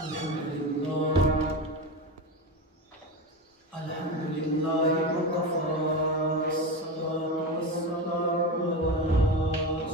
الحمد لله وكفى الصلاة والسلام على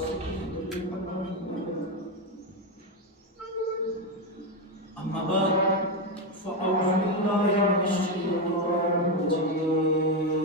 سيد الأنبياء أما بعد فأعوذ بالله من الشيطان الرجيم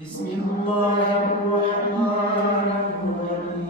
بسم الله الرحمن الرحيم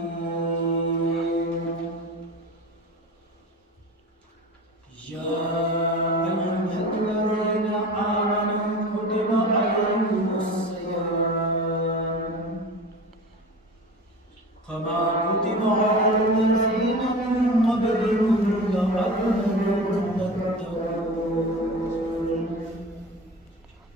يا أيها الذين آمنوا كتب عليكم الصيام كما كتب على الذين من قبلكم لعلكم تتقون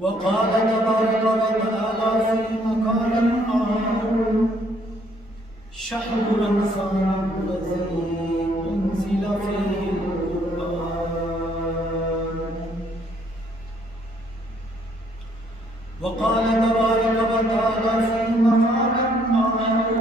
وقال تبارك وتعالى في مكان آخر شهر رمضان الذي أنزل فيه القرآن وقال تبارك وتعالى في مقام آخر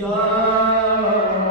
يا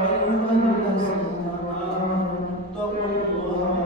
أيها الذين آمنوا اتقوا الله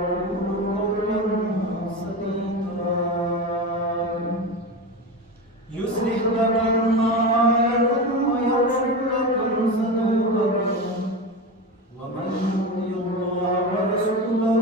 وقولوا قولا سديدا يصلح لكم أعمالكم ويغفر لكم ذنوبكم ومن يطع الله ورسوله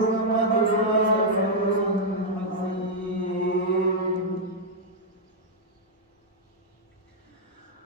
فقد فاز فوزا عظيما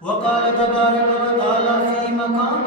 وقال تبارك وتعالى في مقام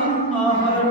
آخر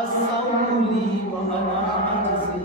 الصوم لي وأنا أجزي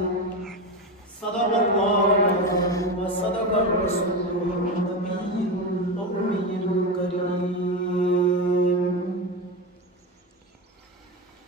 صدق الله العظيم وصدق الرسول النبي الأمي الكريم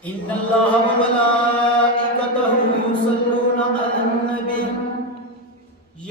إن الله وملائكته يصلون على النبي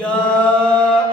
يا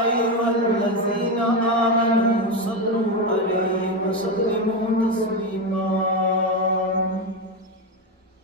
أيها الذين آمنوا صلوا عليه وسلموا تسليما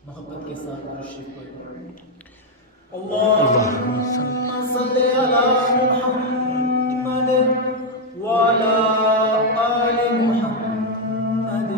محبت کے ساتھ تشریف پڑھیں اللهم صل على محمد وعلى آل محمد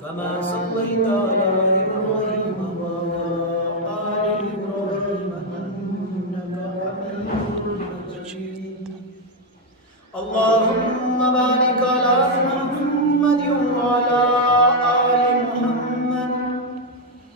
كما صليت على إبراهيم وعلى آل إبراهيم إنك حميد مجيد اللهم بارك على محمد وعلى آل محمد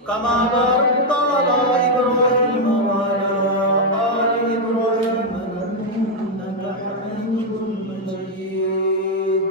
كما باركت على إبراهيم وعلى آل إبراهيم إنك حميد مجيد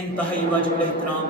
انتہائی واجب الاحترام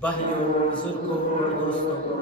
بھائیوں، بزرگوں اور دوستوں،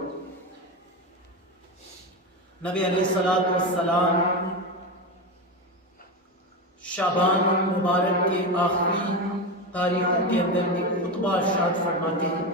نبی علیہ السلام شعبان مبارک کے آخری تاریخوں کے اندر ایک خطبہ ارشاد فرماتے ہیں۔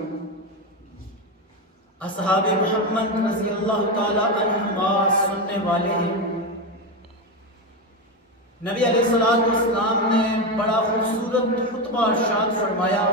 اصحاب محمد رضی اللہ تعالی عنہما سننے والے ہیں۔ نبی علیہ السلام نے بڑا خوبصورت خطبہ ارشاد فرمایا۔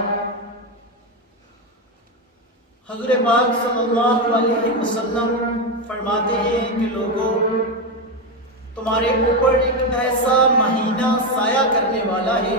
حضور پاک صلی اللہ علیہ وسلم فرماتے ہیں کہ لوگوں، تمہارے اوپر ایک ایسا مہینہ سایہ کرنے والا ہے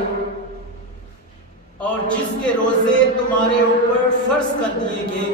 اور جس کے روزے تمہارے اوپر فرض کر دیے گئے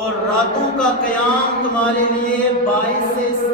اور راتوں کا قیام تمہارے لیے باعث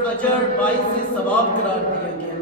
اجر، باعث ثواب قرار دیا گیا۔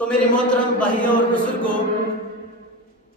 تو میرے محترم بھائیوں اور بزرگوں،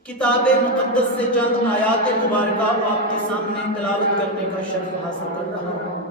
کتاب مقدس سے چند آیات مبارکہ آپ کے سامنے تلاوت کرنے کا شرف حاصل کر رہا ہوں۔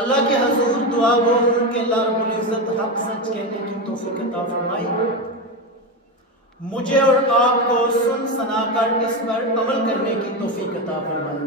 اللہ کے حضور دعا گو ہوں کہ اللہ رب العزت حق سچ کہنے کی توفیق عطا فرمائے، مجھے اور آپ کو سن سنا کر اس پر عمل کرنے کی توفیق عطا فرمائے۔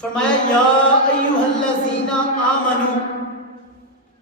فرمایا یا ایھا الذین آمنو،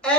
اے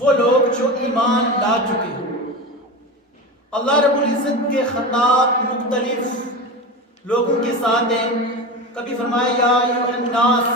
وہ لوگ جو ایمان لا چکے ہو۔ اللہ رب العزت کے خطاب مختلف لوگوں کے ساتھ ہیں۔ کبھی فرمایا یا ایھا الناس،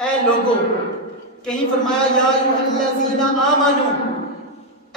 اے لوگوں، کہیں فرمایا یا ایھا الذین آمنو،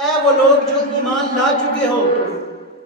اے وہ لوگ جو ایمان لا چکے ہو۔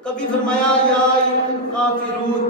کبھی فرمایا یا ایھا الکافرون،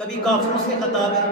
کبھی کافروں سے خطاب ہے،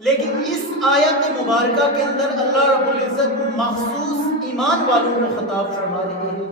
لیکن اس آیت مبارکہ کے اندر اللہ رب العزت مخصوص ایمان والوں کو خطاب فرما رہے ہیں۔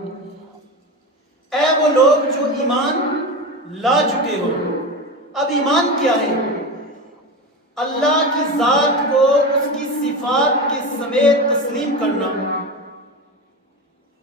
اے وہ لوگ جو ایمان لا چکے ہو۔ اب ایمان کیا ہے؟ اللہ کی ذات کو اس کی صفات کے سمیت تسلیم کرنا۔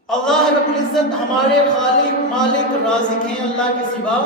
اللہ رب العزت ہمارے خالق مالک رازق ہیں، اللہ کے سوا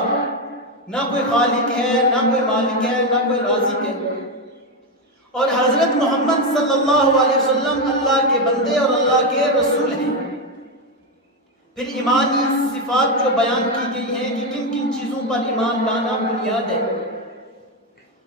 نہ کوئی خالق ہے، نہ کوئی مالک ہے، نہ کوئی رازق ہے۔ اور حضرت محمد صلی اللہ علیہ وسلم اللہ کے بندے اور اللہ کے رسول ہیں۔ پھر ایمانی صفات جو بیان کی گئی ہیں کہ کن کن چیزوں پر ایمان لانا بنیاد ہے،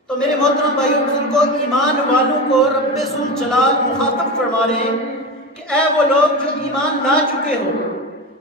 تو میرے محترم بھائیو بزرگوں، ایمان والوں کو رب ذوالجلال مخاطب فرما رہے ہیں کہ اے وہ لوگ جو ایمان لا چکے ہو،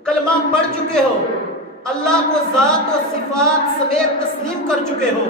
کلمہ پڑھ چکے ہو، اللہ کو ذات و صفات سمیت تسلیم کر چکے ہو،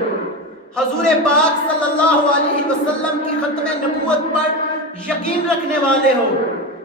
حضور پاک صلی اللہ علیہ وسلم کی ختم نبوت پر یقین رکھنے والے ہو،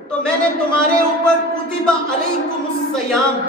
تو میں نے تمہارے اوپر کتب علیکم الصیام،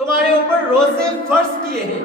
تمہارے اوپر روزے فرض کیے ہیں۔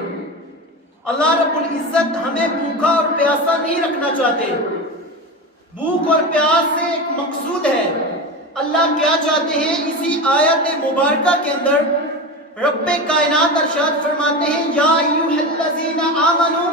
اللہ رب العزت ہمیں بھوکا اور پیاسا نہیں رکھنا چاہتے۔ بھوک اور پیاس سے ایک مقصود ہے۔ اللہ کیا چاہتے ہیں؟ اسی آیت مبارکہ کے اندر رب کائنات ارشاد فرماتے ہیں یا ایھا الذین آمنوا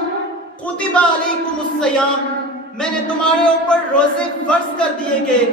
کتب علیکم الصیام، میں نے تمہارے اوپر روزے فرض کر دیے گئے،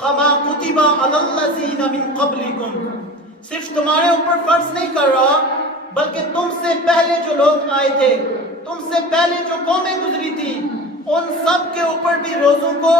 کما کتب علی الذین من قبلکم، صرف تمہارے اوپر فرض نہیں کر رہا بلکہ تم سے پہلے جو لوگ آئے تھے، تم سے پہلے جو قومیں گزری تھی، ان سب کے اوپر بھی روزوں کو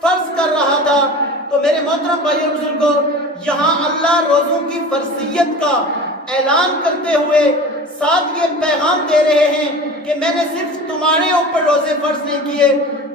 فرض کر رہا تھا۔ تو میرے محترم بھائیو بزرگوں، یہاں اللہ روزوں کی فرضیت کا اعلان کرتے ہوئے ساتھ یہ پیغام دے رہے ہیں کہ میں نے صرف تمہارے اوپر روزے فرض نہیں کیے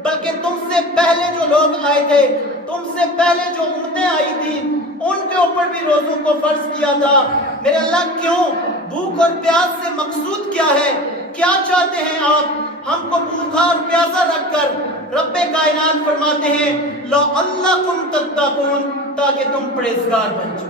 بلکہ تم سے پہلے جو لوگ آئے تھے، تم سے پہلے جو امتیں آئی تھیں، ان کے اوپر بھی روزوں کو فرض کیا تھا۔ میرے اللہ کیوں؟ بھوک اور پیاس سے مقصود کیا ہے؟ کیا چاہتے ہیں آپ؟ ہم کو بھوکا اور پیاسا رکھ کر رب کائنات فرماتے ہیں لعلکم تتقون، تاکہ تم پرہیزگار بن جاؤ،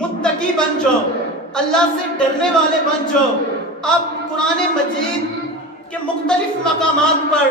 متقی بن جاؤ، اللہ سے ڈرنے والے بن جاؤ۔ اب قرآن مجید کے مختلف مقامات پر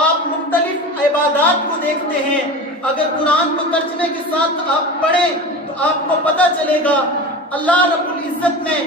آپ مختلف عبادات کو دیکھتے ہیں۔ اگر قرآن کو ترجمے کے ساتھ آپ پڑھیں تو آپ کو پتہ چلے گا اللہ رب العزت نے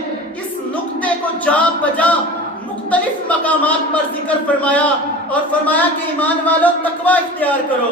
اس نقطے کو جا بجا مختلف مقامات پر ذکر فرمایا اور فرمایا کہ ایمان والو تقوی اختیار کرو،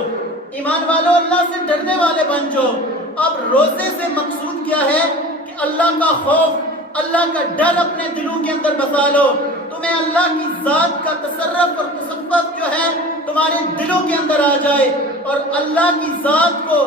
ایمان والو اللہ سے ڈرنے والے بن جاؤ۔ اب روزے سے مقصود کیا ہے کہ اللہ کا خوف، اللہ کا ڈر اپنے دلوں کے اندر بسا لو، تمہیں اللہ کی ذات کا تصرف اور تصفف جو ہے تمہارے دلوں کے اندر آ جائے اور اللہ کی ذات کو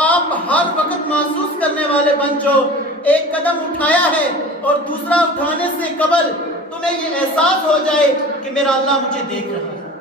آپ ہر وقت محسوس کرنے والے بن جاؤ۔ ایک قدم اٹھایا ہے اور دوسرا اٹھانے سے قبل تمہیں یہ احساس ہو جائے کہ میرا اللہ مجھے دیکھ رہا ہے،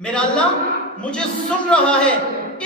میرا اللہ مجھے سن رہا ہے۔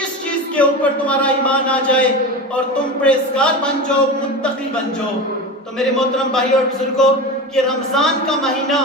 اس چیز کے اوپر تمہارا ایمان آ جائے اور تم پرہیزگار بن جاؤ، متقی بن جاؤ۔ تو میرے محترم بھائی اور بزرگوں، یہ رمضان کا مہینہ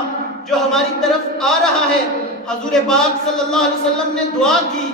جو ہماری طرف آ رہا ہے، حضور پاک صلی اللہ علیہ وسلم نے دعا کی۔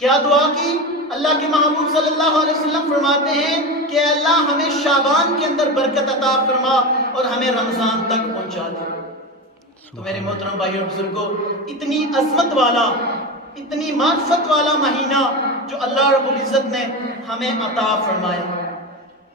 کیا دعا کی؟ اللہ کے محبوب صلی اللہ علیہ وسلم فرماتے ہیں کہ اللہ ہمیں شعبان کے اندر برکت عطا فرما اور ہمیں رمضان تک پہنچا دے۔ تو میرے محترم بھائی اور بزرگوں، اتنی عظمت والا، اتنی معرفت والا مہینہ جو اللہ رب العزت نے ہمیں عطا فرمایا۔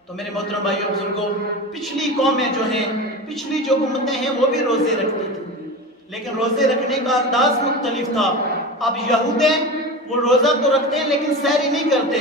تو میرے محترم بھائی اور بزرگوں، پچھلی قومیں جو ہیں، پچھلی جو امتیں ہیں، وہ بھی روزے رکھتی تھیں، لیکن روزے رکھنے کا انداز مختلف تھا۔ اب یہودیں وہ روزہ تو رکھتے ہیں لیکن سحری نہیں کرتے،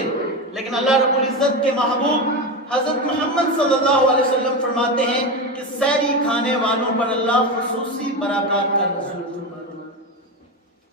لیکن اللہ رب العزت کے محبوب حضرت محمد صلی اللہ علیہ وسلم فرماتے ہیں کہ سحری کھانے والوں پر اللہ خصوصی برکات کا نزول فرماتا ہے۔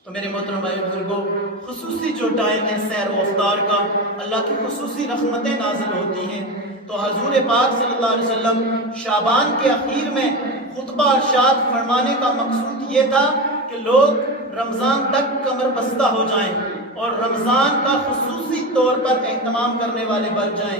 تو میرے محترم بھائی بزرگوں، خصوصی جو ٹائم ہے سحر و افطار کا، اللہ کی خصوصی رحمتیں نازل ہوتی ہیں۔ تو حضور پاک صلی اللہ علیہ وسلم شعبان کے اخیر میں خطبہ ارشاد فرمانے کا مقصود یہ تھا کہ لوگ رمضان تک کمر بستہ ہو جائیں اور رمضان کا خصوصی طور پر اہتمام کرنے والے بن جائیں۔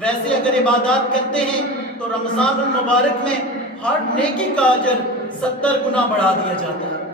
ویسے اگر عبادات کرتے ہیں تو رمضان المبارک میں ہر نیکی کا اجر 70 گنا بڑھا دیا جاتا ہے۔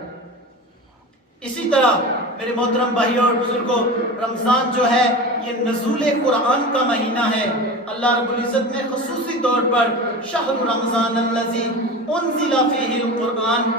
اسی طرح میرے محترم بھائی اور بزرگوں، رمضان جو ہے یہ نزول قرآن کا مہینہ ہے۔ اللہ رب العزت نے خصوصی طور پر شہر رمضان الذی انزل فیہ القرآن،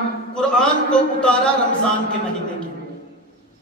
قرآن کو اتارا رمضان کے مہینے کے.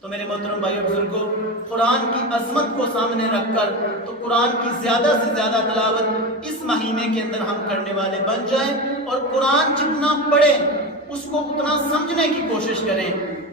تو میرے محترم بھائیو بزرگوں، قرآن کی عظمت کو سامنے رکھ کر تو قرآن کی زیادہ سے زیادہ تلاوت اس مہینے کے اندر ہم کرنے والے بن جائیں، اور قرآن جتنا پڑھیں اس کو اتنا سمجھنے کی کوشش کریں.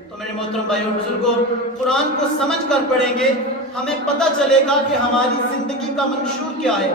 تو میرے محترم بھائیو بزرگوں، قرآن کو سمجھ کر پڑھیں گے ہمیں پتہ چلے گا کہ ہماری زندگی کا منشور کیا ہے،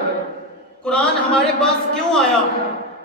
قرآن ہمارے پاس کیوں آیا،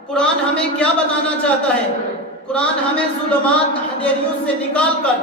قرآن ہمیں کیا بتانا چاہتا ہے. قرآن ہمیں ظلمات اندھیریوں سے نکال کر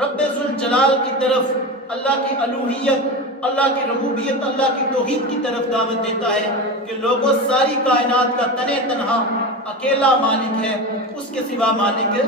رب ذوالجلال کی طرف، اللہ کی الوہیت، اللہ کی ربوبیت، اللہ کی توحید کی طرف دعوت دیتا ہے کہ لوگوں، ساری کائنات کا تنے تنہا اکیلا مالک ہے، اس کے سوا مالک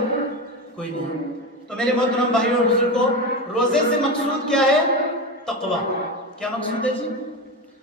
کوئی نہیں. تو میرے محترم بھائیوں اور بزرگوں، روزے سے مقصود کیا ہے؟ تقوی. کیا مقصود ہے جی؟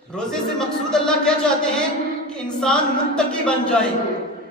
روزے سے مقصود اللہ کیا چاہتے ہیں کہ انسان متقی بن جائے،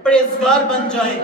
پرہیزگار بن جائے،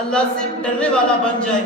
اللہ سے ڈرنے والا بن جائے.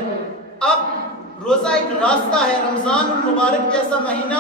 اب روزہ ایک راستہ ہے، رمضان المبارک جیسا مہینہ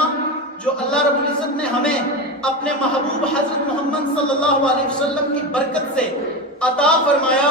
جو اللہ رب العزت نے ہمیں اپنے محبوب حضرت محمد صلی اللہ علیہ وسلم کی برکت سے عطا فرمایا،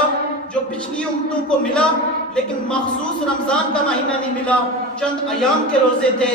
جو پچھلی امتوں کو ملا لیکن مخصوص رمضان کا مہینہ نہیں ملا. چند ایام کے روزے تھے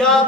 یا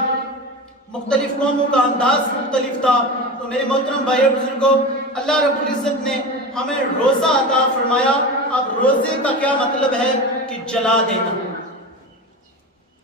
مختلف قوموں کا انداز مختلف تھا. تو میرے محترم بھائیو بزرگوں، اللہ رب العزت نے ہمیں روزہ عطا فرمایا. اب روزے کا کیا مطلب ہے کہ جلا دینا.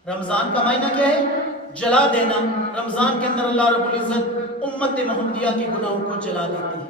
رمضان کا مہینہ کیا ہے؟ جلا دینا. رمضان کے اندر اللہ رب العزت امت محمدیہ کے گناہوں کو جلا دیتی ہے.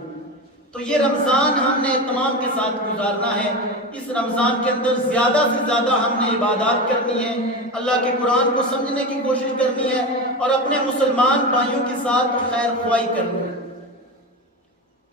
تو یہ رمضان ہم نے تمام کے ساتھ گزارنا ہے. اس رمضان کے اندر زیادہ سے زیادہ ہم نے عبادات کرنی ہے، اللہ کے قرآن کو سمجھنے کی کوشش کرنی ہے، اور اپنے مسلمان بھائیوں کے ساتھ خیر خواہی کرنی ہے.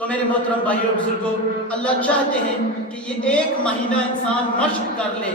تو میرے محترم بھائیوں اور بزرگوں، اللہ چاہتے ہیں کہ یہ ایک مہینہ انسان مشق کر لے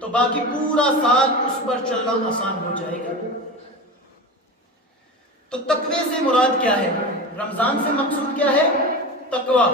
تو باقی پورا سال اس پر چلنا آسان ہو جائے گا. تو تقوی سے مراد کیا ہے؟ رمضان سے مقصود کیا ہے؟ تقوی.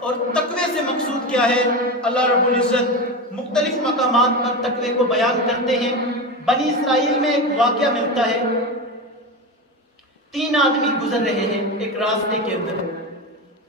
اور تقوی سے مقصود کیا ہے؟ اللہ رب العزت مختلف مقامات پر تقوی کو بیان کرتے ہیں. بنی اسرائیل میں ایک واقعہ ملتا ہے. 3 آدمی گزر رہے ہیں ایک راستے کے اندر،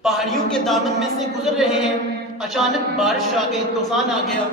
پہاڑیوں کے دامن میں سے گزر رہے ہیں. اچانک بارش آ گئی، طوفان آ گیا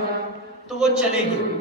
تو وہ چلے گئے.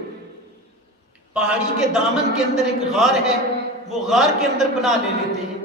پہاڑی کے دامن کے اندر ایک غار ہے، وہ غار کے اندر پناہ لے لیتے ہیں.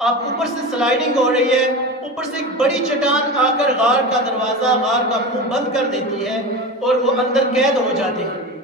آپ اوپر سے سلائیڈنگ ہو رہی ہے، اوپر سے ایک بڑی چٹان آ کر غار کا دروازہ، غار کا منہ بند کر دیتی ہے اور وہ اندر قید ہو جاتے ہیں.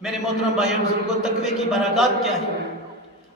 میرے محترم بھائیو بزرگوں، تقوی کی برکات کیا ہے؟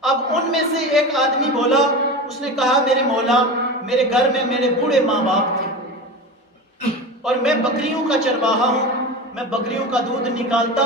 اب ان میں سے ایک آدمی بولا، اس نے کہا میرے مولا، میرے گھر میں میرے بوڑھے ماں باپ تھے اور میں بکریوں کا چرواہا ہوں، میں بکریوں کا دودھ نکالتا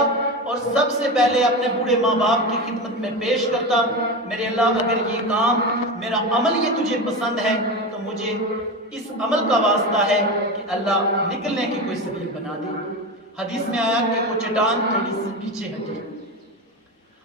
اور سب سے پہلے اپنے بوڑھے ماں باپ کی خدمت میں پیش کرتا. میرے اللہ، اگر یہ کام، میرا عمل یہ تجھے پسند ہے تو مجھے اس عمل کا واسطہ ہے کہ اللہ نکلنے کی کوئی سبیل بنا دے. حدیث میں آیا کہ وہ چٹان تھوڑی سی پیچھے ہٹی.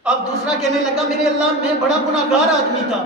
اب دوسرا کہنے لگا میرے اللہ، میں بڑا گناہگار آدمی تھا،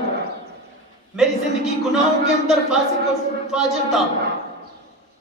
میری زندگی گناہوں کے اندر فاسق اور فاجر تھا،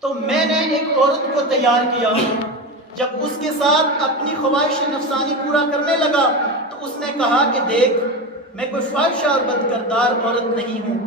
تو میں نے ایک عورت کو تیار کیا. جب اس کے ساتھ اپنی خواہش نفسانی پورا کرنے لگا تو اس نے کہا کہ دیکھ، میں کوئی فاحشہ اور بدکردار عورت نہیں ہوں،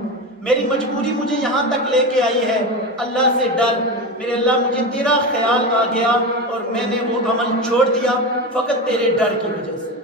میری مجبوری مجھے یہاں تک لے کے آئی ہے، اللہ سے ڈر. میرے اللہ، مجھے تیرا خیال آ گیا اور میں نے وہ عمل چھوڑ دیا فقط تیرے ڈر کی وجہ سے.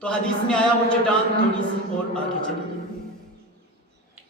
تو حدیث میں آیا وہ چٹان تھوڑی سی اور آگے چلی گئی.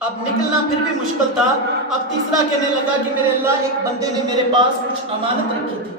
اب نکلنا پھر بھی مشکل تھا. اب تیسرا کہنے لگا کہ میرے اللہ، ایک بندے نے میرے پاس کچھ امانت رکھی تھی.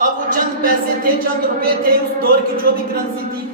اب وہ چند پیسے تھے، چند روپے تھے، اس دور کی جو بھی کرنسی تھی.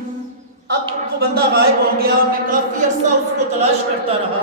اب وہ بندہ غائب ہو گیا. میں کافی عرصہ اس کو تلاش کرتا رہا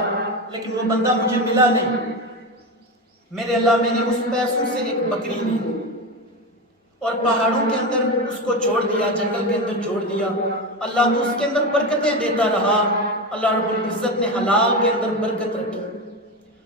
لیکن وہ بندہ مجھے ملا نہیں. میرے اللہ، میں نے اس پیسوں سے ایک بکری لی اور پہاڑوں کے اندر اس کو چھوڑ دیا، جنگل کے اندر چھوڑ دیا. اللہ تو اس کے اندر برکتیں دیتا رہا. اللہ رب العزت نے حلال کے اندر برکت رکھی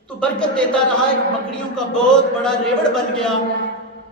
تو برکت دیتا رہا. ایک بکریوں کا بہت بڑا ریوڑ بن گیا.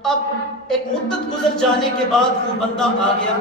اب ایک مدت گزر جانے کے بعد وہ بندہ آ گیا.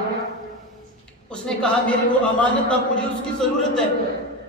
اس نے کہا میری وہ امانت، اب مجھے اس کی ضرورت ہے.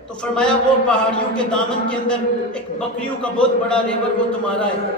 تو فرمایا وہ پہاڑیوں کے دامن کے اندر ایک بکریوں کا بہت بڑا ریوڑ وہ تمہارا ہے.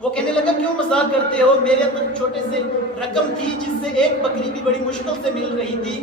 وہ کہنے لگا کیوں مذاق کرتے ہو، میرے اندر چھوٹے سے رقم تھی جس سے ایک بکری بھی بڑی مشکل سے مل رہی تھی،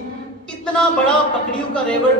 اتنا بڑا بکریوں کا ریوڑ.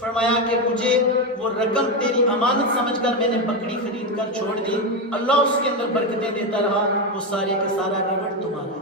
فرمایا کہ مجھے وہ رقم تیری امانت سمجھ کر میں نے بکری خرید کر چھوڑ دی، اللہ اس کے اندر برکتیں دیتا رہا، وہ سارے کا سارا ریوٹ تمہارا۔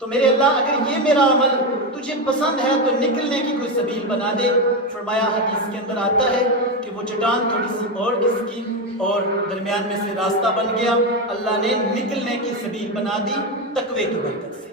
تو میرے اللہ اگر یہ میرا عمل تجھے پسند ہے تو نکلنے کی کوئی سبیل بنا دے۔ فرمایا حدیث کے اندر آتا ہے کہ وہ چٹان تھوڑی سی اور کھسکی اور درمیان میں سے راستہ بن گیا، اللہ نے نکلنے کی سبیل بنا دی تقوی کی برکت سے۔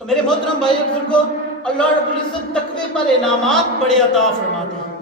تو میرے محترم بھائی اور بزرگوں، اللہ رب العزت تقوی پر انعامات بڑے عطا فرماتے ہیں۔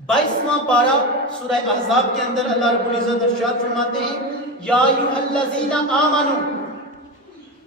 22واں پارہ سورہ احزاب کے اندر اللہ رب العزت ارشاد فرماتے ہیں، یا ایھا الذین آمنوا،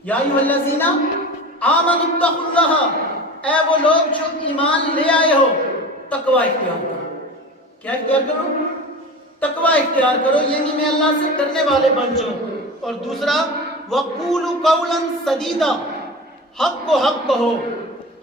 یا ایھا الذین آمنوا اتقوا اللہ، اے وہ لوگ جو ایمان لے آئے ہو تقوی اختیار کرو۔ کیا اختیار کرو؟ تقوی اختیار کرو، یعنی میں اللہ سے ڈرنے والے بن جاؤں۔ اور دوسرا وَقُولُوا قَوْلًا سَدِيدًا، حق کو حق کہو،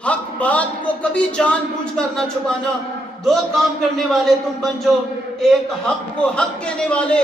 حق بات کو کبھی جان بوجھ کر نہ چھپانا۔ دو کام کرنے والے تم بن جاؤ، ایک حق کو حق کہنے والے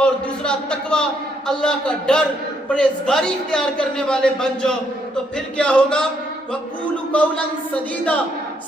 اور دوسرا تقوی اللہ کا ڈر پرہیزگاری اختیار کرنے والے بن جاؤ۔ تو پھر کیا ہوگا؟ وَقُولُوا قَوْلًا سَدِيدًا،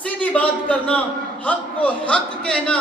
سیدھی بات کرنا، حق کو حق کہنا،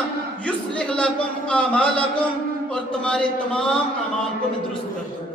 یُصْلِحْ لَكُمْ أَعْمَالَكُمْ، اور تمہارے تمام اعمال کو میں درست کر دوں،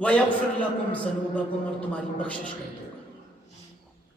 وَيَغْفِرْ لَكُمْ ذُنُوبَكُمْ، اور تمہاری بخشش کر دوں گا۔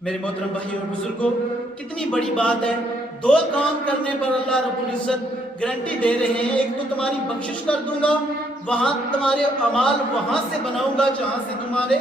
میرے محترم بھائی اور بزرگوں، کتنی بڑی بات ہے، دو کام کرنے پر اللہ رب العزت گارنٹی دے رہے ہیں۔ ایک تو تمہاری بخشش کر دوں گا، وہاں تمہارے اعمال وہاں سے بناؤں گا جہاں سے تمہارے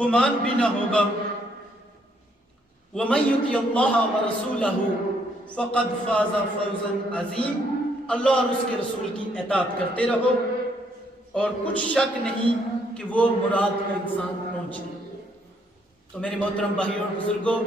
گمان بھی نہ ہوگا۔ وَمَن يُطِعِ اللَّهَ وَرَسُولَهُ فَقَدْ فَازَ فَوْزًا عَظِيمًا، اللہ اور اس کے رسول کی اطاعت کرتے رہو اور کچھ شک نہیں کہ وہ مراد کو انسان پہنچے۔ تو میرے محترم بھائی اور بزرگوں،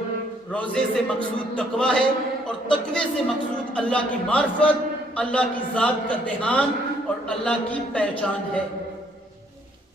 روزے سے مقصود تقوی ہے اور تقوی سے مقصود اللہ کی معرفت، اللہ کی ذات کا دھیان اور اللہ کی پہچان ہے۔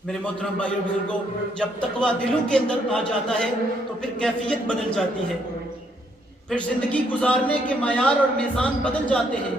میرے محترم بھائی اور بزرگوں، جب تقوی دلوں کے اندر آ جاتا ہے تو پھر کیفیت بدل جاتی ہے، پھر زندگی گزارنے کے معیار اور میزان بدل جاتے ہیں۔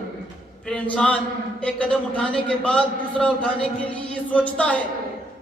پھر انسان ایک قدم اٹھانے کے بعد دوسرا اٹھانے کے لیے یہ سوچتا ہے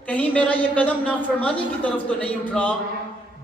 کہیں میرا یہ قدم نافرمانی کی طرف تو نہیں اٹھ رہا،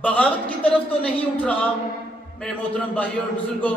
بغاوت کی طرف تو نہیں اٹھ رہا۔ میرے محترم بھائی اور بزرگوں،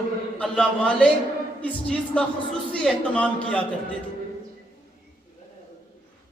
اللہ والے اس چیز کا خصوصی اہتمام کیا کرتے تھے۔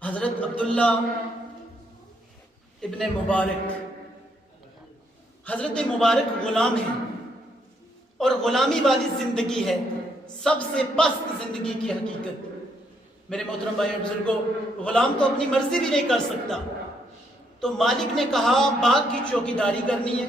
حضرت عبداللہ ابن مبارک، حضرت مبارک غلام ہیں اور غلامی والی زندگی ہے، سب سے پست زندگی کی حقیقت۔ میرے محترم بھائی اور بزرگوں، غلام تو اپنی مرضی بھی نہیں کر سکتا، تو مالک نے کہا باغ کی چوکیداری کرنی ہے۔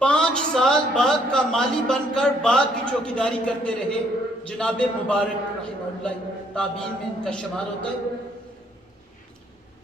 5 سال باغ کا مالی بن کر باغ کی چوکیداری کرتے رہے۔ جناب مبارک رحمہ اللہ تابعین میں ان کا شمار ہوتا ہے۔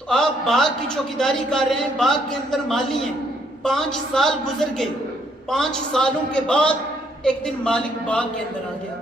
تو آپ باغ کی چوکیداری کر رہے ہیں، باغ کے اندر مالی ہیں، 5 سال گزر گئے۔ 5 سالوں کے بعد ایک دن مالک باغ کے اندر آ گیا۔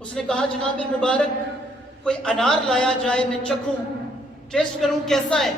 اس نے کہا جناب مبارک کوئی انار لایا جائے، میں چکھوں، ٹیسٹ کروں کیسا ہے۔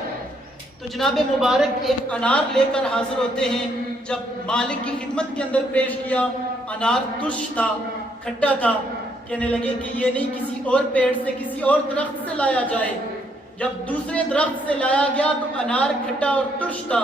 تو جناب مبارک ایک انار لے کر حاضر ہوتے ہیں۔ جب مالک کی خدمت کے اندر پیش کیا، انار ترش تھا، کھٹا تھا۔ کہنے لگے کہ یہ نہیں، کسی اور پیڑ سے، کسی اور درخت سے لایا جائے۔ جب دوسرے درخت سے لایا گیا تو انار کھٹا اور ترش تھا۔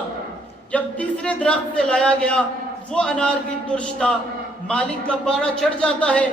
جب تیسرے درخت سے لایا گیا وہ انار بھی ترش تھا۔ مالک کا پارا چڑھ جاتا ہے،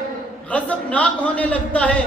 غضبناک ہونے لگتا ہے،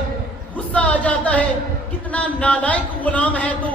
غصہ آ جاتا ہے، کتنا نالائق غلام ہے تو،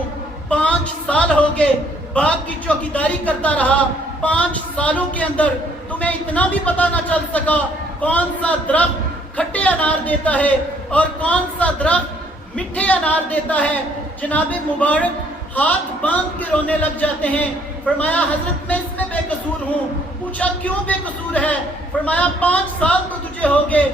5 سال ہو گئے باغ کی چوکیداری کرتا رہا، 5 سالوں کے اندر تمہیں اتنا بھی پتہ نہ چل سکا کون سا درخت کھٹے انار دیتا ہے اور کون سا درخت میٹھے انار دیتا ہے۔ جناب مبارک ہاتھ باندھ کے رونے لگ جاتے ہیں۔ فرمایا حضرت میں اس میں بے قصور ہوں۔ پوچھا کیوں بے قصور ہے؟ فرمایا 5 سال تو تجھے ہو گئے،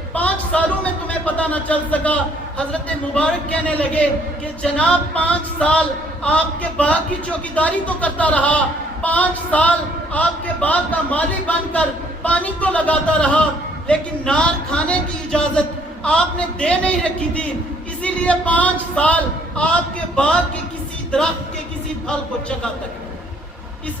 5 سالوں میں تمہیں پتہ نہ چل سکا۔ حضرت مبارک کہنے لگے کہ جناب 5 سال آپ کے باغ کی چوکیداری تو کرتا رہا، 5 سال آپ کے باغ کا مالی بن کر پانی تو لگاتا رہا، لیکن نار کھانے کی اجازت آپ نے دے نہیں رکھی تھی، اسی لیے 5 سال آپ کے باغ کے کسی درخت کے کسی پھل کو چکھا تک، اس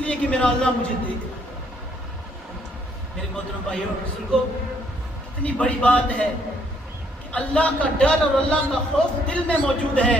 لیے کہ میرا اللہ مجھے دیکھ رہا۔ میرے محترم بھائیوں اور بزرگوں، کتنی بڑی بات ہے کہ اللہ کا ڈر اور اللہ کا خوف دل میں موجود ہے،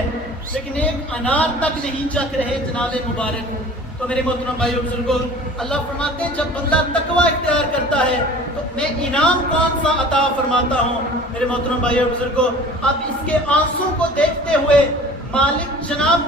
لیکن ایک انار تک نہیں چکھ رہے جناب مبارک۔ تو میرے محترم بھائیو بزرگوں، اللہ فرماتے ہیں جب بندہ تقوی اختیار کرتا ہے تو میں انعام کون سا عطا فرماتا ہوں۔ میرے محترم بھائیو بزرگوں، اب اس کے آنسوں کو دیکھتے ہوئے مالک جناب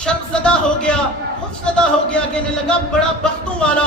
شرمزدہ ہو گیا، خوفزدہ ہو گیا، کہنے لگا بڑا بختوں والا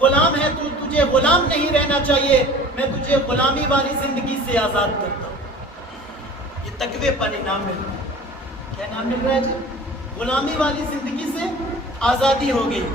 غلام ہے تو، تجھے غلام نہیں رہنا چاہیے، میں تجھے غلامی والی زندگی سے آزاد کرتا ہوں۔ یہ تقوی پر انعام مل رہا ہے۔ کیا انعام مل رہا ہے جی؟ غلامی والی زندگی سے آزادی ہو گئی،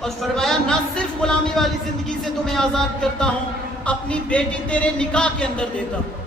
اور فرمایا نہ صرف غلامی والی زندگی سے تمہیں آزاد کرتا ہوں، اپنی بیٹی تیرے نکاح کے اندر دیتا ہوں،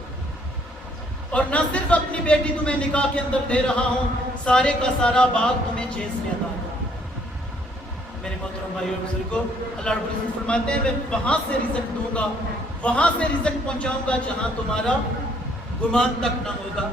اور نہ صرف اپنی بیٹی تمہیں نکاح کے اندر دے رہا ہوں، سارے کا سارا باغ تمہیں چیز میں عطا کروں۔ میرے محترم بھائیو بزرگوں، اللہ رب العزت فرماتے ہیں میں وہاں سے رزق دوں گا، وہاں سے رزق پہنچاؤں گا جہاں تمہارا گمان تک نہ ہوگا۔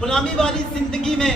غلامی والی زندگی میں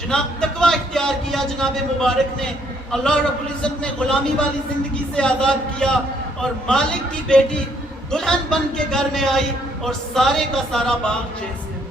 جناب تقوی اختیار کیا جناب مبارک نے، اللہ رب العزت نے غلامی والی زندگی سے آزاد کیا، اور مالک کی بیٹی دلہن بن کے گھر میں آئی اور سارے کا سارا باغ چیز میں۔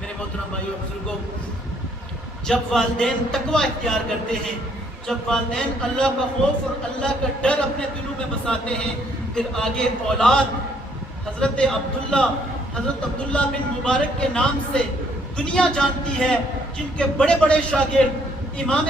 میرے محترم بھائیو بزرگوں، جب والدین تقوی اختیار کرتے ہیں، جب والدین اللہ کا خوف اور اللہ کا ڈر اپنے دلوں میں بساتے ہیں، پھر آگے اولاد حضرت عبداللہ بن مبارک کے نام سے دنیا جانتی ہے، جن کے بڑے بڑے شاگرد امام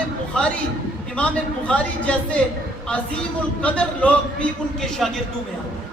بخاری جیسے عظیم القدر لوگ بھی ان کے شاگردوں میں آتے ہیں،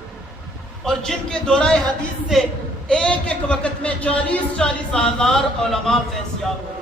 اور جن کے دورہ حدیث سے ایک ایک وقت میں 40,000 علماء فیض یاب ہوئے۔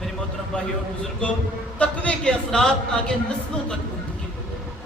میرے محترم بھائیوں اور بزرگوں، تقوی کے اثرات آگے نسلوں تک منتقل ہوتے ہیں۔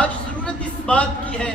آج ضرورت اس بات کی ہے،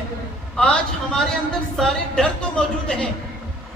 آج ہمارے اندر سارے ڈر تو موجود ہیں،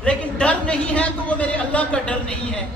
لیکن ڈر نہیں ہے تو وہ میرے اللہ کا ڈر نہیں ہے۔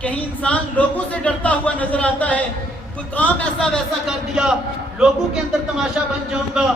کہیں انسان لوگوں سے ڈرتا ہوا نظر آتا ہے، کوئی کام ایسا ویسا کر دیا، لوگوں کے اندر تماشا بن جاؤں گا،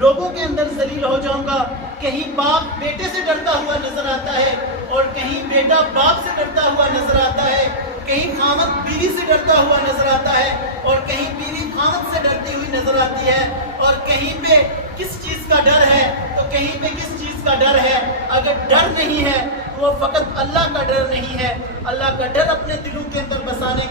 لوگوں کے اندر ذلیل ہو جاؤں گا۔ کہیں باپ بیٹے سے ڈرتا ہوا نظر آتا ہے، اور کہیں بیٹا باپ سے ڈرتا ہوا نظر آتا ہے، کہیں خامد بیوی سے ڈرتا ہوا نظر آتا ہے، اور کہیں بیوی خامد سے ڈرتی ہوئی نظر آتی ہے، اور کہیں پہ کس چیز کا ڈر ہے تو کہیں پہ کس چیز کا ڈر ہے۔ اگر ڈر نہیں ہے تو وہ فقط اللہ کا ڈر نہیں ہے۔ اللہ کا ڈر اپنے دلوں کے اندر بسانے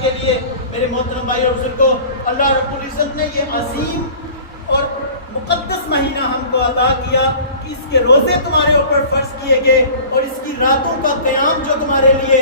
کے لیے میرے محترم بھائی اور بزرگوں، اللہ رب العزت نے یہ عظیم اور مقدس مہینہ ہم کو عطا کیا کہ اس کے روزے تمہارے اوپر فرض کیے گئے، اور اس کی راتوں کا قیام جو تمہارے لیے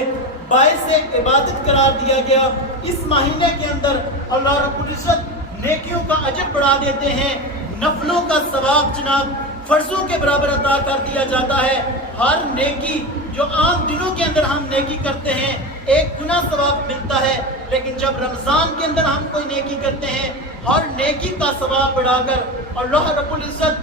باعث عبادت قرار دیا گیا۔ اس مہینے کے اندر اللہ رب العزت نیکیوں کا اجر بڑھا دیتے ہیں، نفلوں کا ثواب جناب فرضوں کے برابر عطا کر دیا جاتا ہے۔ ہر نیکی جو عام دنوں کے اندر ہم نیکی کرتے ہیں ایک گنا ثواب ملتا ہے، لیکن جب رمضان کے اندر ہم کوئی نیکی کرتے ہیں ہر نیکی کا ثواب بڑھا کر اللہ رب العزت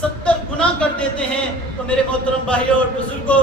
70 گنا کر دیتے ہیں۔ تو میرے محترم بھائیوں اور بزرگوں،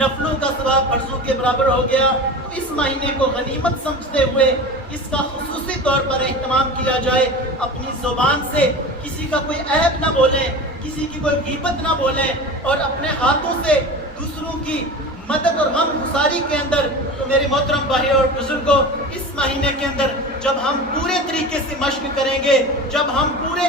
نفلوں کا ثواب فرضوں کے برابر ہو گیا، تو اس مہینے کو غنیمت سمجھتے ہوئے اس کا خصوصی طور پر اہتمام کیا جائے۔ اپنی زبان سے کسی کا کوئی عیب نہ بولیں، کسی کی کوئی غیبت نہ بولیں، اور اپنے ہاتھوں سے دوسروں کی مدد اور غم گساری کے اندر۔ تو میرے محترم بھائی اور بزرگوں، اس مہینے کے اندر جب ہم پورے طریقے سے مشق کریں گے، جب ہم پورے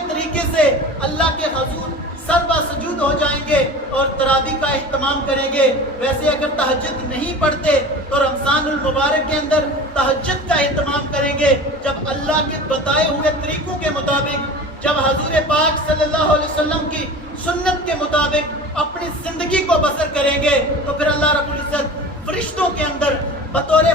طریقے سے اللہ کے حضور سر سجود ہو جائیں گے اور تراویح کا اہتمام کریں گے، ویسے اگر تہجد نہیں پڑھتے تو رمضان المبارک کے اندر تہجد کا اہتمام کریں گے۔ جب اللہ کے بتائے ہوئے طریقوں کے مطابق، جب حضور پاک صلی اللہ علیہ وسلم کی سنت کے مطابق اپنی زندگی کو بسر کریں گے، تو پھر اللہ رب العزت فرشتوں کے اندر بطور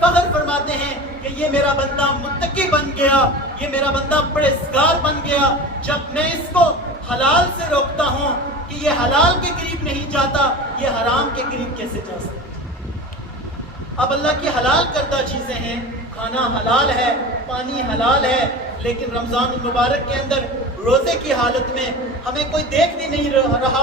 فخر فرماتے ہیں کہ یہ میرا بندہ متقی بن گیا، یہ میرا بندہ پرہیزگار بن گیا۔ جب میں اس کو حلال سے روکتا ہوں کہ یہ حلال کے قریب نہیں جاتا، یہ حرام کے قریب کیسے جا سکتا؟ اب اللہ کی حلال کردہ چیزیں ہیں، کھانا حلال ہے، پانی حلال ہے، لیکن رمضان المبارک کے اندر روزے کی حالت میں ہمیں کوئی دیکھ بھی نہیں رہا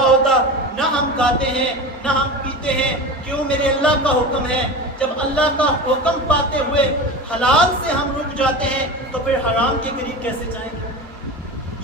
ہوتا، نہ ہم کھاتے ہیں نہ ہم پیتے ہیں۔ کیوں؟ میرے اللہ کا حکم ہے۔ جب اللہ کا حکم پاتے ہوئے حلال سے ہم رک جاتے ہیں تو پھر حرام کے قریب کیسے جائیں گے؟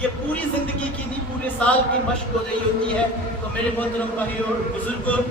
یہ پوری زندگی کی نہیں، پورے سال کی مشق ہو رہی ہوتی ہے۔ تو میرے محترم بھائیوں اور بزرگوں،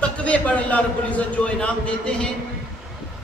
تقوی پر اللہ رب العزت جو انعام دیتے ہیں،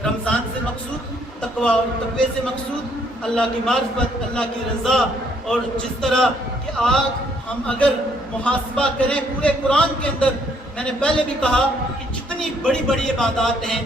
رمضان سے مقصود تقوی، اور تقوی سے مقصود اللہ کی معرفت، اللہ کی رضا۔ اور جس طرح کہ آج ہم اگر محاسبہ کریں پورے قرآن کے اندر، میں نے پہلے بھی کہا کہ جتنی بڑی بڑی عبادات ہیں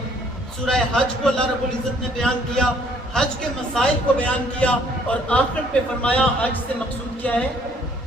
سورہ حج کو اللہ رب العزت نے بیان کیا، حج کے مسائل کو بیان کیا، اور آخر پہ فرمایا حج سے مقصود کیا ہے؟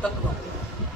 تقویٰ۔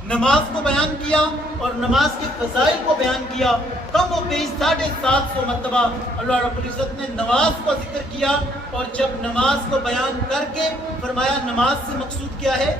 نماز کو بیان کیا اور نماز کے فضائل کو بیان کیا، کم و بیش 750 مرتبہ اللہ رب العزت نے نماز کو ذکر کیا، اور جب نماز کو بیان کر کے فرمایا نماز سے مقصود کیا ہے؟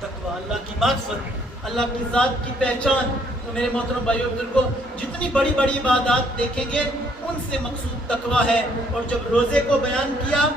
تقویٰ، اللہ کی معرفت، اللہ کی ذات کی پہچان۔ تو میرے محترم بھائیو بزرگوں، جتنی بڑی بڑی عبادات دیکھیں گے ان سے مقصود تقویٰ ہے۔ اور جب روزے کو بیان کیا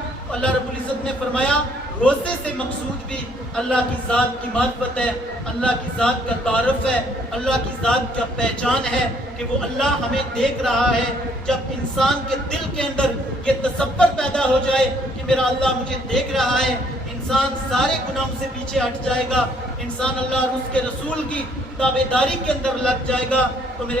اللہ رب العزت نے فرمایا روزے سے مقصود بھی اللہ کی ذات کی معرفت ہے، اللہ کی ذات کا تعارف ہے، اللہ کی ذات کا پہچان ہے کہ وہ اللہ ہمیں دیکھ رہا ہے۔ جب انسان کے دل کے اندر یہ تصور پیدا ہو جائے کہ میرا اللہ مجھے دیکھ رہا ہے، انسان سارے گناہوں سے پیچھے ہٹ جائے گا، انسان اللہ اور اس کے رسول کی تابعداری کے اندر لگ جائے گا۔ تو میرے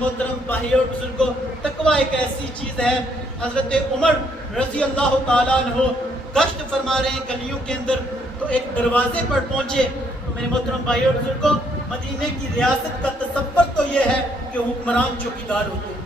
محترم بھائیو اور بزرگوں، تقویٰ ایک ایسی چیز ہے۔ حضرت عمر رضی اللہ تعالیٰ عنہ گشت فرما رہے ہیں گلیوں کے اندر، تو ایک دروازے پر پہنچے۔ تو میرے محترم بھائیو اور بزرگوں، مدینے کی ریاست کا تصور تو یہ ہے کہ حکمران چوکیدار ہوتے ہیں۔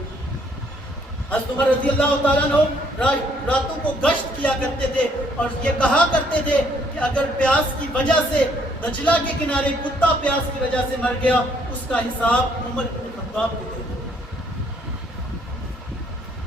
حضرت عمر رضی اللہ تعالیٰ عنہ راتوں کو گشت کیا کرتے تھے اور یہ کہا کرتے تھے کہ اگر پیاس کی وجہ سے دجلہ کے کنارے کتا پیاس کی وجہ سے مر گیا، اس کا حساب عمر بن خطاب کو دے دو۔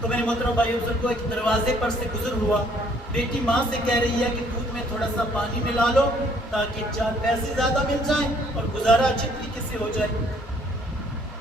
تو میرے محترم بھائی بزرگوں، ایک دروازے پر سے گزر ہوا، بیٹی ماں سے کہہ رہی ہے کہ دودھ میں تھوڑا سا پانی ملا لو تاکہ 4 پیسے زیادہ مل جائیں اور گزارا اچھی طریقے سے ہو جائے۔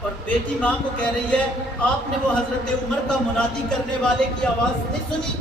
اور بیٹی ماں کو کہہ رہی ہے آپ نے وہ حضرت عمر کا منادی کرنے والے کی آواز نہیں سنی؟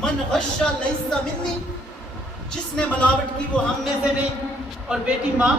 من غش لیس منی، جس نے ملاوٹ کی وہ ہم میں سے نہیں۔ اور بیٹی ماں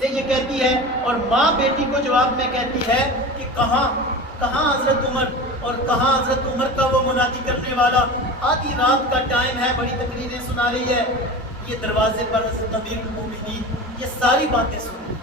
سے یہ کہتی ہے، اور ماں بیٹی کو جواب میں کہتی ہے کہ کہاں حضرت عمر، اور کہاں حضرت عمر کا وہ منادی کرنے والا؟ آدھی رات کا ٹائم ہے، بڑی تقریریں سنا رہی ہے۔ یہ دروازے پر حضرت امیر المومنین یہ ساری باتیں سن رہی ہیں،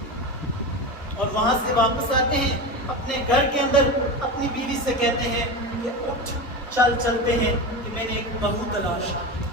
اور وہاں سے واپس آتے ہیں اپنے گھر کے اندر، اپنی بیوی سے کہتے ہیں کہ اٹھ چلتے ہیں کہ میں نے ایک بہو تلاش کی۔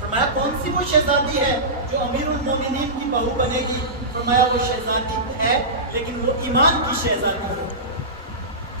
فرمایا کون سی وہ شہزادی ہے جو امیر المومنین کی بہو بنے گی؟ فرمایا وہ شہزادی ہے لیکن وہ ایمان کی شہزادی ہے۔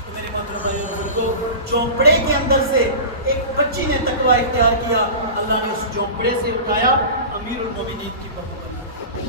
تو میرے محترم بھائیو بزرگوں، جھونپڑے کے اندر سے ایک بچی نے تقویٰ اختیار کیا، اللہ نے اس جھونپڑے سے اٹھایا، امیر المومنین کی بہو بنا۔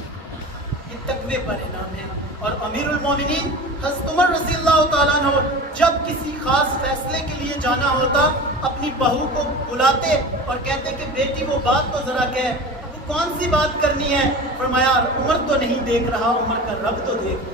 یہ تقوی پر انعام ہے۔ اور امیر المومنین حضرت عمر رضی اللہ تعالیٰ عنہ جب کسی خاص فیصلے کے لیے جانا ہوتا اپنی بہو کو بلاتے اور کہتے کہ بیٹی وہ بات تو ذرا کہہ، وہ کون سی بات کرنی ہے؟ فرمایا عمر تو نہیں دیکھ رہا، عمر کا رب تو دیکھ۔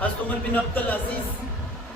حضرت عمر بن عبدالعزیز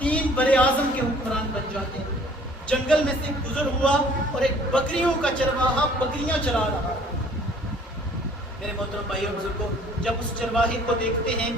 3 برے اعظم کے حکمران بن جاتے ہیں۔ جنگل میں سے گزر ہوا اور ایک بکریوں کا چرواہا بکریاں چرا رہا۔ میرے محترم بھائی اور بزرگوں، جب اس چرواہے کو دیکھتے ہیں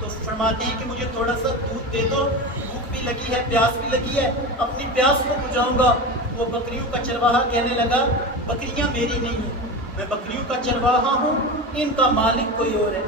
تو فرماتے ہیں کہ مجھے تھوڑا سا دودھ دے دو، بھوک بھی لگی ہے، پیاس بھی لگی ہے، اپنی پیاس کو بجھاؤں گا۔ وہ بکریوں کا چرواہا کہنے لگا بکریاں میری نہیں ہیں، میں بکریوں کا چرواہا ہوں، ان کا مالک کوئی اور ہے۔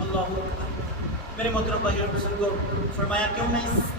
اللہ اکبر۔ میرے محترم بھائی اور بزرگوں، فرمایا کیوں نہ اس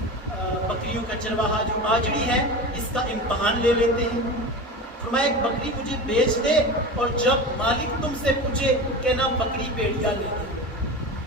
بکریوں کا چرواہا جو آجڑی ہے اس کا امتحان لے لیتے ہیں۔ فرمایا ایک بکری مجھے بیچ دے اور جب مالک تم سے پوچھے کہنا بکری بیڑیا لے گیا،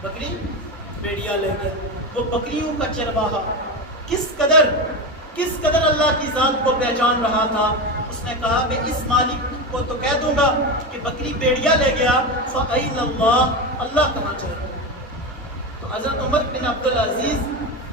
بکری بیڑیا لے گیا۔ وہ بکریوں کا چرواہا کس قدر اللہ کی ذات کو پہچان رہا تھا۔ اس نے کہا میں اس مالک کو تو کہہ دوں گا کہ بکری بیڑیا لے گیا، فَأَيْنَ اللَّهُ، اللہ کہاں چلے۔ تو حضرت عمر بن عبدالعزیز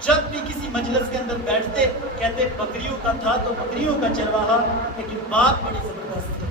جب بھی کسی مجلس کے اندر بیٹھتے کہتے بکریوں کا تھا تو بکریوں کا چرواہا، لیکن بات بڑی زبردست ہے۔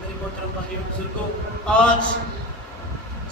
میرے محترم بھائیو بزرگوں، آج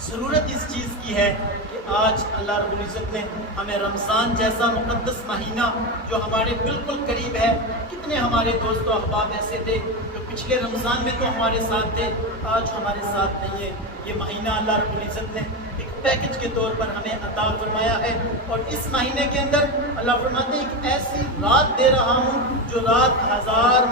ضرورت اس چیز کی ہے کہ آج اللہ رب العزت نے ہمیں رمضان جیسا مقدس مہینہ جو ہمارے بالکل قریب ہے، کتنے ہمارے دوست و احباب ایسے تھے جو پچھلے رمضان میں تو ہمارے ساتھ تھے، آج ہمارے ساتھ نہیں ہے۔ یہ مہینہ اللہ رب العزت نے ایک پیکج کے طور پر ہمیں عطا فرمایا ہے، اور اس مہینے کے اندر اللہ فرماتے ہیں ایک ایسی رات دے رہا ہوں جو رات 1000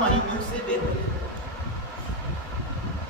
مہینوں سے بہتر ہے۔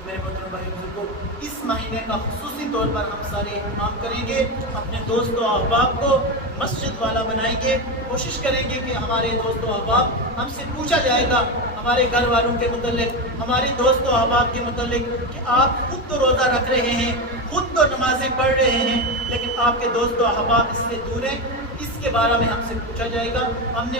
میرے محترم بھائی بزرگوں، اس مہینے کا خصوصی طور پر ہم سارے اہتمام کریں گے، اپنے دوست و احباب کو مسجد والا بنائیں گے، کوشش کریں گے کہ ہمارے دوست و احباب ہم سے پوچھا جائے گا ہمارے گھر والوں کے متعلق، ہمارے دوست و احباب کے متعلق کہ آپ خود تو روزہ رکھ رہے ہیں، خود تو نمازیں پڑھ رہے ہیں، لیکن آپ کے دوست و احباب اس سے دور ہیں۔ اس کے بارے میں ہم سے پوچھا جائے گا. ہم نے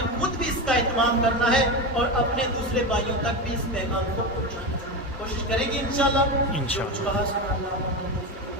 خود بھی اس کا اہتمام کرنا ہے اور اپنے دوسرے بھائیوں تک بھی اس پیغام کو پہنچانا ہے. کوشش کریں گے انشاءاللہ. انشاءاللہ. جو کچھ کہا سنا اللہ